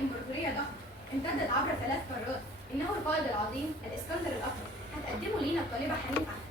إمبراطورية ضخمة امتدت عبر 3 قارات. إنه القائد العظيم الإسكندر الأكبر. هتقدموا لينا الطالبة حنين أحمد.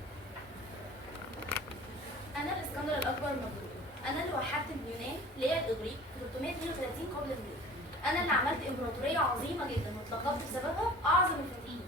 أنا الإسكندر الأكبر المغلوب. أنا اللي وحدت اليونان اللي هي الإغريق في 332 قبل الميلاد. أنا اللي عملت إمبراطورية عظيمة جدا واتلقبت بسببها أعظم الفاتحين.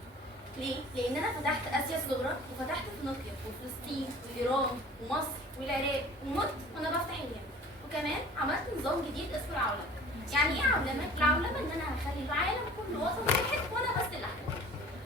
ليه؟ لأن أنا فتحت آسيا الصغرى وفتحت فينيقيا وفلسطين وإيران ومصر والعراق ومت وأنا بفتح اليمن. وكمان عملت نظام جديد اسمه العولمة. يعني إيه عولمة؟ العولمة إن أنا هخلي العالم كله وطن واحد وأنا بس اللي أحكم.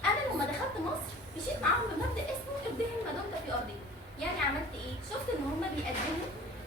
أنا لما دخلت مصر مشيت معاهم بمبدأ اسمه ابدهم ما دمت في أرضي. يعني عملت إيه؟ شفت إن هم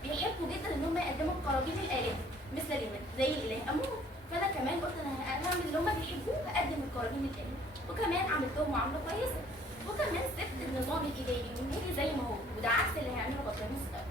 بيحبوا جدا إن هم يقدموا قرابين الآلهة مثل اليمن زي الإله أمون. فأنا كمان قلت أنا هعمل اللي هم بيحبوه هقدم القرابين الآلهة. وكمان عملت لهم معاملة كويسة. وكمان سبت النظام الإداري والمالي زي ما هو وده عكس اللي هيعمله بطليموس ده.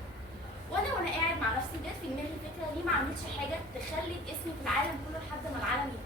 وانا قاعد مع نفسي جت في دماغي فكره ليه ما اعملش حاجه تخلي اسمي في العالم كله لحد ما العالم ينتهي.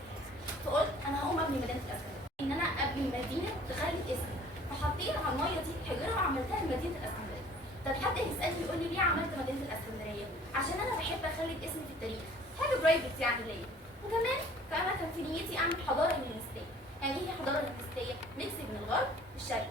فقلت انا هقوم ابني مدينه الاسكندريه. ان انا ابني مدينه تخلي اسمي. فحطيت على الميه دي حجره وعملتها لمدينه الاسكندريه. طب حد هيسالني يقول لي ليه عملت مدينه الاسكندريه؟ عشان انا بحب اخلي اسمي في التاريخ. حاجه برايفت يعني ليا. وكمان انا كان في نيتي اعمل حضاره هيلينستيه. يعني ايه حضاره هيلينستيه؟ ميكس بين الغرب والشرق.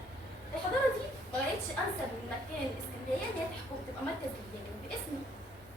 الحضاره دي ما بقتش انسب من مكان اسكندريه ان هي تحكم تبقى مركز للدين باسمي.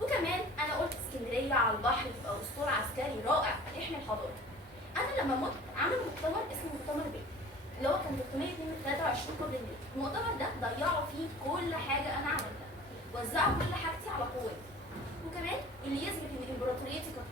وكمان انا قلت اسكندريه على البحر تبقى اسطول عسكري رائع يحمي الحضاره. انا لما مت عملوا مؤتمر اسمه مؤتمر بيه اللي هو كان 323 قبل الميلاد. المؤتمر ده ضيعوا فيه كل حاجه انا عملتها، وزعوا كل حاجتي على قوتي. وكمان اللي يثبت ان امبراطوريتي كانت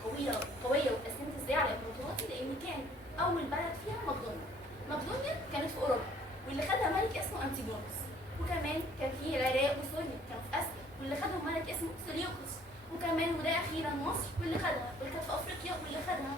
قويه واتقسمت ازاي على امبراطوراتي لان كان اول بلد فيها مقدونيا. مقدونيا كانت في اوروبا واللي خدها ملك اسمه انتيجونوس. وكمان كان في العراق وسوريا كانوا في اسيا واللي خدهم ملك اسمه سيليوكوس. وكمان وده اخيرا مصر واللي خدها واللي كانت في افريقيا واللي خدها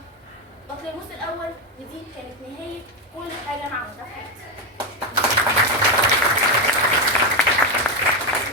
بطليموس الاول. ودي كانت نهايه كل حاجه انا عملتها في حياتي.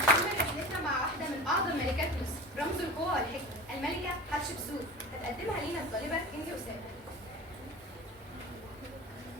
نكمل رحلتنا مع واحدة من أعظم ملكات مصر، رمز القوة والحكمة، الملكة حتشبسوت. هتقدمها لينا الطالبة كنزي أسامة.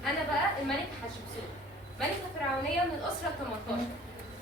أنا بقى الملكة حتشبسوت، ملكة فرعونية من الأسرة ال18.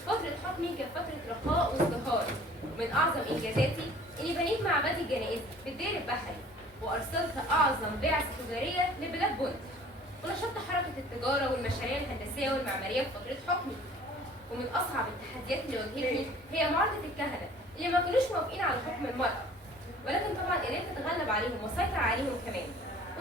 فترة حكمي كانت فترة رخاء وازدهار. من أعظم إنجازاتي إني بنيت معبدي الجنائزي في الدير البحري، وأرسلت أعظم بعثة تجارية لبلاد بونت، ونشطت حركة التجارة والمشاريع الهندسية والمعمارية في فترة حكمي. ومن أصعب التحديات اللي واجهتني هي معارضة الكهنة اللي ما كانوش موافقين على حكم المرأة، ولكن طبعا قدرت أتغلب عليهم وأسيطر عليهم كمان.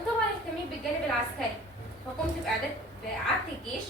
وطبعا اهتميت بالجانب العسكري، فقمت بإعادة الجيش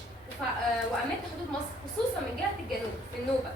وأمنت حدود مصر خصوصا من جهة الجنوب في النوبة.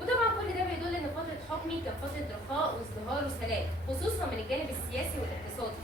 وطبعا كل ده بيدل ان فترة حكمي كانت فترة رخاء وازدهار وسلام خصوصا من الجانب السياسي والاقتصادي.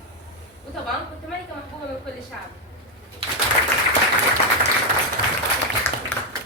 وطبعا كنت ملكة محبوبة من كل شعب.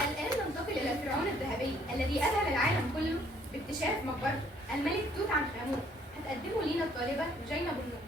الآن ننتقل إلى فرعون الذهبي الذي أذهل العالم كله باكتشاف مقبرته، الملك توت عنخ آمون. هتقدمه لينا الطالبة جينا بنور.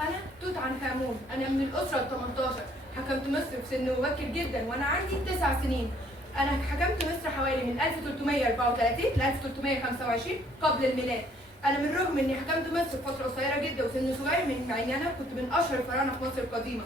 أنا توت عنخ آمون، أنا من الأسرة ال18. حكمت مصر في سن مبكر جدا وأنا عندي 9 سنين. أنا حكمت مصر حوالي من 1334 ل 1325 قبل الميلاد. أنا من رغم إني حكمت مصر في فترة قصيرة جدا وسن صغير مع إني أنا كنت من أشهر الفراعنة في مصر القديمة.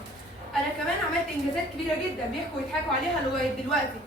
أنا كمان عملت إنجازات كبيرة جدا بيحكوا يضحكوا عليها لغاية دلوقتي.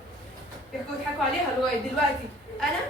أنا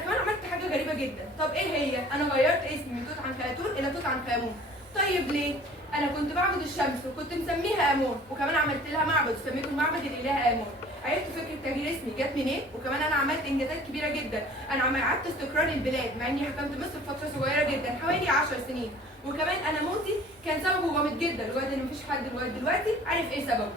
كمان عملت حاجة غريبة جدا. طب إيه هي؟ أنا غيرت اسمي من توت عنخ آتون إلى توت عنخ آمون. طيب ليه؟ أنا كنت بعبد الشمس وكنت مسميها آمون، وكمان عملت لها معبد وسميته المعبد الإله آمون. عرفت فكرة تغيير اسمي جت منين؟ وكمان أنا عملت إنجازات كبيرة جدا. أنا عملت استقرار البلاد مع إني حكمت مصر فترة صغيرة جدا حوالي 10 سنين. وكمان أنا موتي كان سببه غامض جدا لغاية إن مفيش حد لغاية دلوقتي عارف إيه سببه.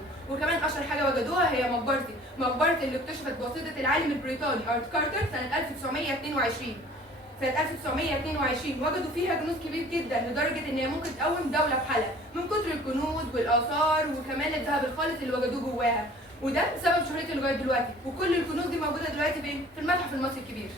وكمان أشهر حاجة وجدوها هي مقبرتي اللي اكتشفت بواسطة العالم البريطاني آرت كارتر سنة 1922. سنة 1922 وجدوا فيها كنوز كبير جدا لدرجة إن هي ممكن تقوم دولة بحالها من كتر الكنوز والآثار وكمان الذهب الخالص اللي وجدوه جواها. وده سبب شهرتي لغاية دلوقتي. وكل الكنوز دي موجودة دلوقتي فين؟ في المتحف المصري الكبير.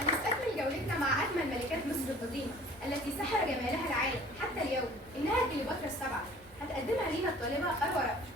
هنستكمل جولتنا مع أجمل ملكات مصر القديمة التي سحر جمالها العالم حتى اليوم، إنها كليوباترا السبعة. هتقدمها لينا الطالبة أروى رأفت.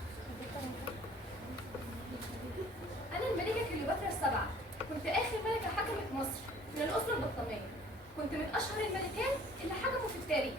أنا الملكة كليوباترا السبعة، كنت آخر ملكة حكمت مصر من الأسرة البطلمية. كنت من أشهر الملكات اللي حكموا في التاريخ.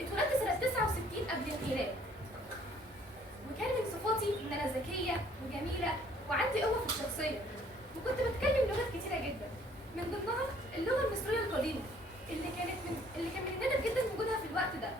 اتولدت سنة 69 قبل الميلاد. وكان من صفاتي إن أنا ذكية وجميلة وعندي قوة في الشخصية، وكنت بتكلم لغات كتيرة جدا، من ضمنها اللغة المصرية القديمة اللي كان من النادر جدا وجودها في الوقت ده.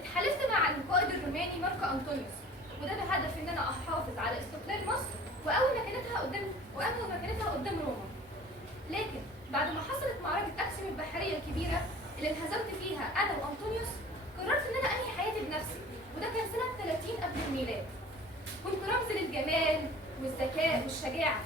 اتحالفت مع القائد الروماني ماركو أنطونيوس، وده بهدف إن أنا أحافظ على استقلال مصر وأقوي مكانتها قدام روما. لكن بعد ما حصلت معركة أكسيوم البحرية الكبيرة اللي انهزمت فيها أنا وأنطونيوس، قررت إن أنا أنهي حياتي بنفسي، وده كان سنة 30 قبل الميلاد. كنت رمز للجمال والذكاء والشجاعة،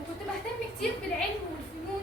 وكنت بهتم كتير بالعلم والفنون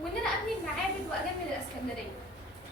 وإن أنا أبني المعابد وأجمل الإسكندرية.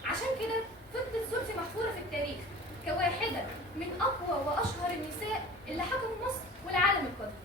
عشان كده فضلت صورتي محفورة في التاريخ كواحدة من أقوى وأشهر النساء اللي حكموا مصر والعالم القديم.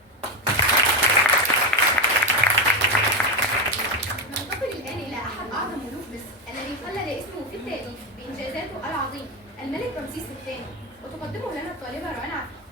ننتقل الآن إلى أحد أعظم ملوك مصر الذي خلد اسمه في التاريخ بإنجازاته العظيمة، الملك رمسيس الثاني، وتقدمه لنا الطالبة روان عفيف.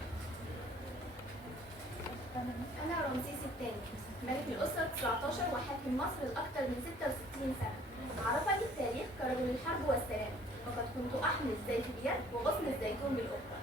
أنا رمسيس الثاني، ملك الأسرة 19 وحاكم مصر لأكثر من 66 سنة. عرفني التاريخ كرجل الحرب والسلام، وقد كنت أحمل الزيت بيد وغصن الزيتون بالأخرى.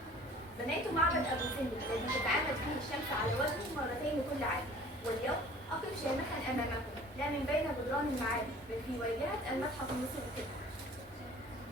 بنيت معبد أبو سمبل الذي تتعامد فيه الشمس على وجهه مرتين كل عام، واليوم أقف شامخا أمامكم لا من بين جدران المعابد بل في واجهة المتحف المصري الكبير.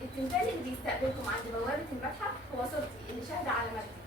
التمثال اللي بيستقبلكم عند بوابة المتحف هو صورتي اللي شاهدة على مجدي.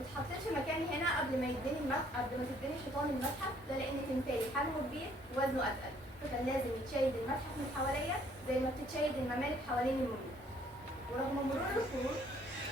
اتحطيت في مكاني هنا قبل ما تديني حيطان المتحف، ده لأن تمثالي حجمه كبير ووزنه أتقل، فكان لازم يتشيد المتحف من حواليا زي ما بتتشيد الممالك حوالين الملوك. ورغم مرور القرون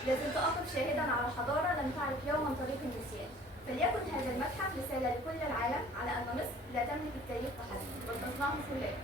لازلت أقف شاهدا على حضارة لم تعرف يوما طريق النسيان. فليكن هذا المتحف رسالة لكل العالم على أن مصر لا تملك التاريخ فحسب بل تصنعه كلها.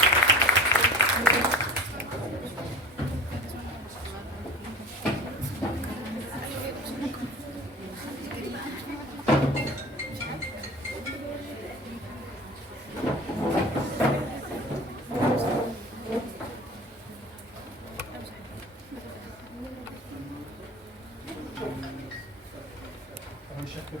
شكر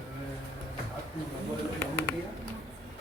سعادتكم والله اللي قلنا فيها.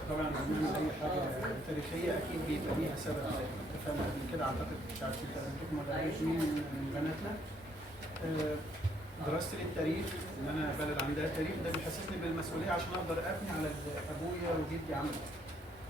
طبعا لما نعمل اي حاجه تاريخيه اكيد بيبقى ليها سبب، اتفقنا قبل كده. اعتقد مش عارف انتوا ما تعرفوش مين من بناتنا. دراستي للتاريخ ان انا بلد عندها تاريخ ده بيحسسني بالمسؤوليه عشان اقدر ابني على ابويا وجدي عملوا.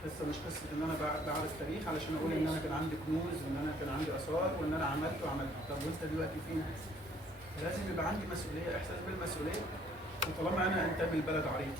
قصه مش قصه ان انا بعرف تاريخ علشان اقول ان انا كان عندي كنوز وان انا كان عندي اثار وان انا عملت وعملت. طب وانت دلوقتي فين؟ لازم يبقى عندي مسؤوليه، احساس بالمسؤوليه. وطالما انا انتمي لبلد عريق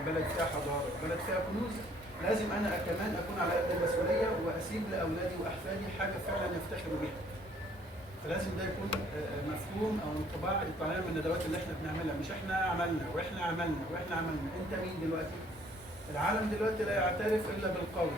وبلد فيها حضاره وبلد فيها كنوز، لازم انا كمان اكون على قد المسؤوليه واسيب لاولادي واحفادي حاجه فعلا يفتخروا بيها. فلازم ده يكون مفهوم او انطباع يطلع لنا من الندوات اللي احنا بنعملها، مش احنا عملنا واحنا عملنا واحنا عملنا. انت مين دلوقتي؟ العالم دلوقتي لا يعترف الا بالقول،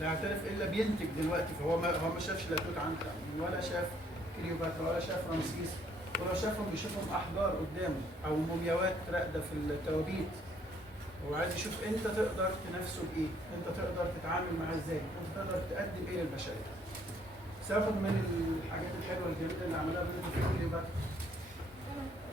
لا يعترف الا بينتج دلوقتي. فهو ما شافش لا توت عنخ ولا شاف كليوباترا ولا شاف رمسيس، ولو شافهم بيشوفهم احجار قدامه او مومياوات راقده في التوابيت. هو عايز يشوف انت تقدر تنافسه بايه، انت تقدر تتعامل معاه ازاي، انت تقدر تقدم ايه للبشريه. ساخد من الحاجات الحلوه الجميله اللي عملها بنت في كليوباترا.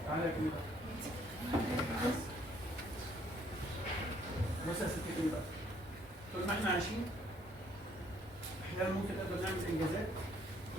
تعالى يا كليوباترا. بص يا ستي كليوباترا، طول ما احنا عايشين احيانا ممكن نقدر نعمل انجازات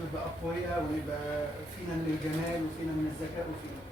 ونبقى اقوياء ونبقى فينا من الجمال وفينا من الذكاء وفينا،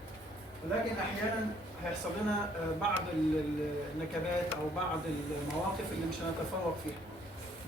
ولكن احيانا هيحصل لنا بعض النكبات او بعض المواقف اللي مش هنتفوق فيها.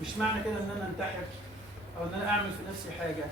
مش معنى كده ان انا انتحر او ان انا اعمل في نفسي حاجه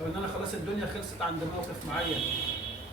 او ان انا خلاص الدنيا خلصت عند موقف معين.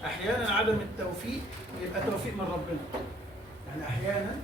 احيانا عدم التوفيق بيبقى توفيق من ربنا. يعني احيانا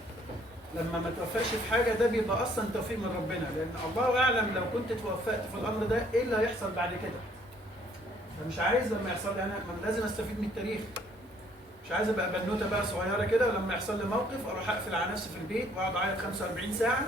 لما ما توفقش في حاجه ده بيبقى اصلا توفيق من ربنا، لان الله اعلم لو كنت توفقت في الامر ده ايه اللي هيحصل بعد كده. فمش عايز لما يحصل لي انا لازم استفيد من التاريخ. مش عايز ابقى بنوته بقى صغيره كده ولما يحصل لي موقف اروح اقفل على نفسي في البيت واقعد اعيط 45 ساعه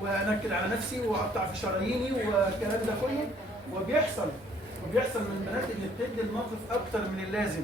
وانكد على نفسي واقطع في شراييني والكلام ده كله. وبيحصل من البنات اللي بتدي الموقف اكتر من اللازم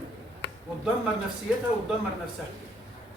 وتدمر نفسيتها وتدمر نفسها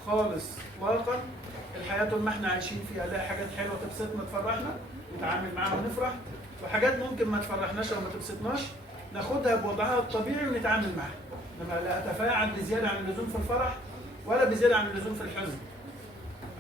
خالص اطلاقا. الحياه طول ما احنا عايشين فيها نلاقي حاجات حلوه تبسطنا تفرحنا نتعامل معاها ونفرح، وحاجات ممكن ما تفرحناش او ما تبسطناش ناخدها بوضعها الطبيعي ونتعامل معاها. انما لا اتفاعل بزياده عن اللزوم في الفرح ولا بزياده عن اللزوم في الحزن،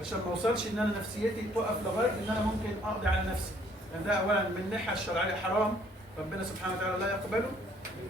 عشان ما اوصلش ان انا نفسيتي توقف لغايه ان انا ممكن اقضي على نفسي. يعني ده اولا من الناحيه الشرعيه حرام، ربنا سبحانه وتعالى لا يقبله.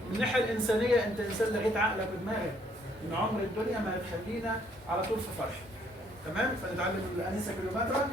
من الناحيه الانسانيه انت انسان لغيت عقلك ودماغك، ان عمر الدنيا ما هتخلينا على طول في فرح. تمام؟ فنتعلم من الانسه كليوباترا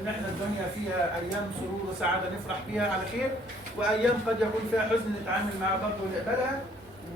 ان احنا الدنيا فيها ايام سرور وسعاده نفرح بيها على خير، وايام قد يكون فيها حزن نتعامل معها برضه ونقبلها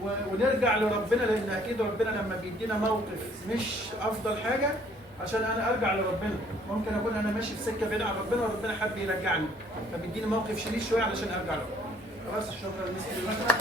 ونرجع لربنا، لان اكيد ربنا لما بيدينا موقف مش افضل حاجه عشان انا ارجع لربنا. ممكن اكون انا ماشي في سكه بعيد عن ربنا وربنا حب يرجعني، فبيديني موقف شديد شويه علشان ارجع له. خلاص شكرا لمس كليوباترا.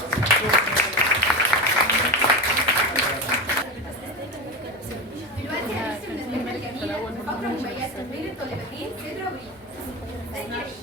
دلوقتي هنرسم النجمة الجميلة فقرة مميزة بين الطالبتين سدرة وريم.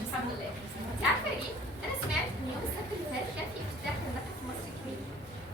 الحمد لله. انت عارفه ايه؟ انا سمعت ان يوم السبت اللي فات كان في افتتاح للمتحف المصري الكبير،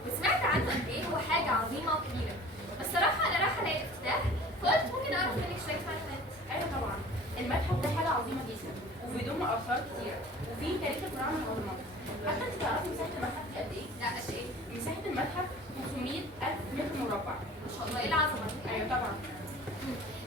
وسمعت عنه قد ايه هو حاجه عظيمه وكبيره. بس صراحه انا رايحه الاقي افتتاح، فقلت ممكن اعرف منك شويه معلومات. ايوه طبعا، المتحف ده حاجه عظيمه جدا وبيضم اثار كتيره وفي تاريخ الفراعنه العظماء. حتى انت تعرفي مساحه المتحف دي قد ايه؟ لا قد ايه؟ مساحه المتحف 500,000 متر مربع. ما شاء الله، ايه العظمه دي؟ ايوه طبعا.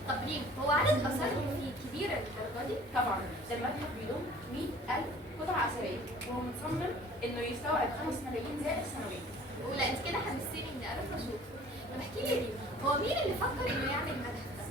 طب ريم، هو عدد الاثار فيه كبيره للدرجه دي؟ طبعا ده المتحف بيضم 100,000 قطعه اثريه وهو متصمم انه يستوعب 5 ملايين زائر سنويا. ولا انت كده حمستني اني اروح اشوف. طب احكي لي يا ريم، هو مين اللي فكر انه يعمل المتحف ده؟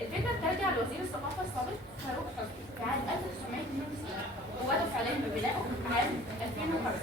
الفكره بترجع لوزير الثقافه السابق فاروق حسني في عام 1992 وبدأ فعليا ببنائه عام 2005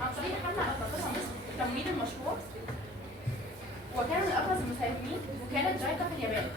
عن طريق حمله على قطاع مصر لتمويل المشروع، وكان من ابرز المساهمين وكاله جايكا في اليابان.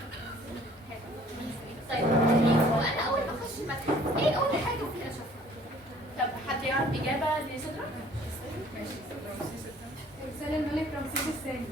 طيب ريم، هو انا اول ما اخش المتحف ايه اول حاجه ممكن اشوفها؟ طب حد يعرف اجابه لسدرة؟ تمثال الملك رمسيس الثاني.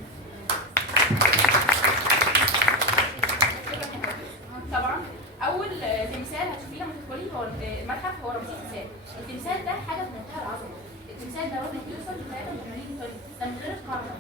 طبعا اول تمثال هتشوفيه لما تدخلي هو المتحف هو رمسيس الثاني. التمثال ده حاجه في منتهى العظمه. التمثال ده وزنه بيوصل ل 83 طن، ده من غير القاعده،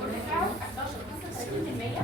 وارتفاعه 11.35%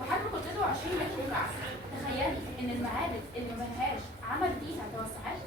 وحجم كتلته 20 متر مكعب. تخيلي ان المعابد اللي ما لهاش عمل فيها توسعات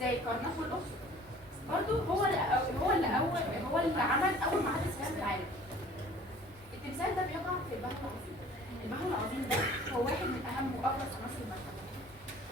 زي الكرنك والاقصر برضه هو اللي عمل اول معبد سلام في العالم. التمثال ده بيقع في البحر العظيم. البحر العظيم ده هو واحد من اهم وابرز عناصر المتحف،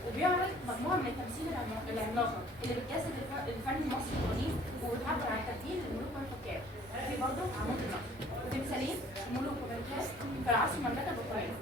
وبيعرض مجموعه من التماثيل العملاقه اللي بتجسد الفن المصري القديم وبتعبر عن تبديل الملوك والحكام. في برضه عمود النهر وتمثالين ملوك وملكات في العصر المملكه البطريقيه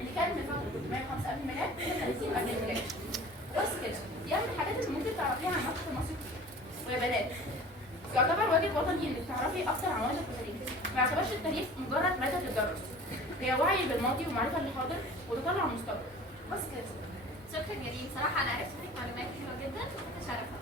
اللي كانت من فتره 305 قبل الميلاد ل 30 قبل الميلاد. بس كده دي اهم الحاجات اللي ممكن تعرفيها عن المتحف المصري الكبير. ويا بنات، يعتبر واجب وطني انك تعرفي اكتر عن وجهك التاريخ. ما يعتبرش التاريخ مجرد ماده للدرس، هي وعي بالماضي ومعرفه للحاضر وتطلع المستقبل. بس كده. شكرا يا ريم، صراحه انا عرفت منك معلومات حلوه جدا وتشرفها.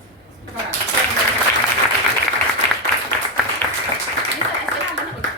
نسال اسئله عن اللي انا قلته.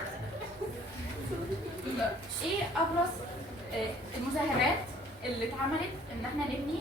ايه ابرز المساهمات اللي اتعملت ان احنا نبني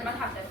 المتحف ده؟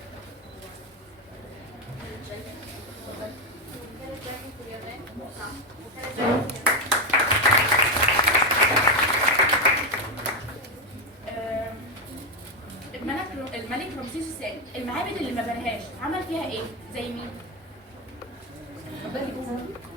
الملك رمسيس الثاني المعابد اللي ما بناهاش عمل فيها ايه؟ زي مين؟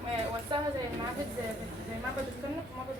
ووسعها زي المعابد زي معبد الكرنك ومعبد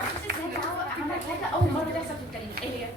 رمسيس الثاني عمل حاجه اول مره تحصل في التاريخ، ايه هي؟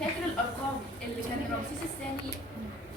فاكر الارقام اللي كان رمسيس الثاني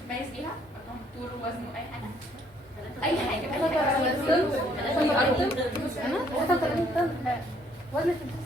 مميز بيها؟ ارقام طوله ووزنه اي حاجه؟ اي حاجه. وزن 83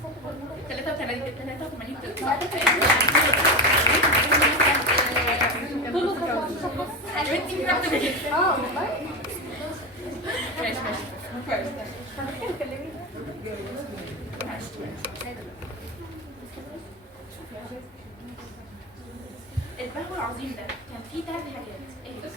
البحر العظيم ده كان فيه 3 حاجات. ايه هي؟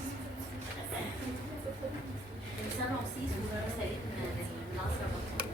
لسان رمسيس ورسائل من العصر البطريقي.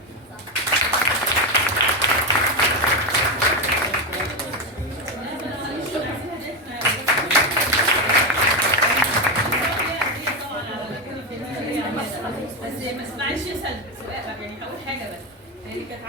بس ما اسمعيش يسال سؤال، يعني هقول حاجه بس. اللي كانت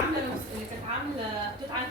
عامله توت عنخ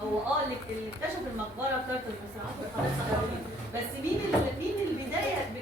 امون هو اللي اكتشف المقبره بتاعت المصريات خلاص. بس مين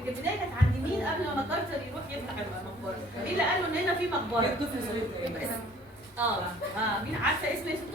البدايه كانت عند مين قبل ما كارتر يروح يفتح المقبره؟ مين اللي قال له ان هنا في مقبره؟ مين عارفه اسم يوسف؟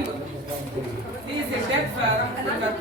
ايوه دي زبدات فرحت البلد.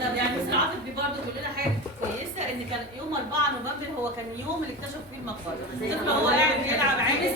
طب يعني مستر عاطف دي برضه تقول لنا حاجه كويسه ان كان يوم 4 نوفمبر هو كان يوم اللي اكتشفوا فيه المقبره. طفل هو قاعد بيلعب عادي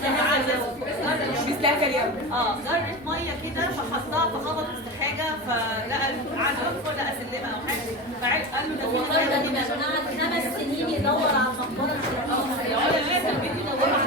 بيستهجن يوم. جرة ميه كده فحطها فخبطت في حاجه فلقى قعد يدخل لقى سلمه او حاجه فقال له ده هو الراجل ده كان قعد 5 سنين يدور على المقبره مش لاقيها. كان بيدور على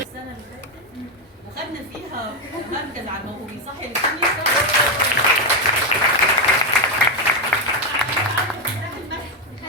السنه اللي فاتت وخدنا فيها مركز على الموهوبين صح يا لساني؟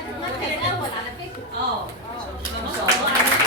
المركز الاول على فكره. ما شاء الله عليك.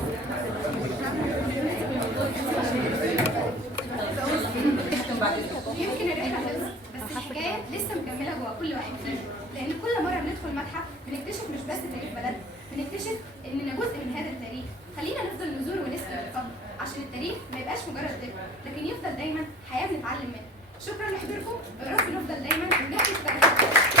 يمكن الرحله خلصت بس الحكايه لسه مكمله جوه كل واحد فينا، لان كل مره بندخل متحف بنكتشف مش بس تاريخ بلدنا، بنكتشف اننا جزء من هذا التاريخ. خلينا نفضل نزور ونسال ونفضل عشان التاريخ ما يبقاش مجرد ذكر لكن يفضل دايما حياه بنتعلم منها. شكرا لحضوركم، يا رب نفضل دايما بنحكي التاريخ.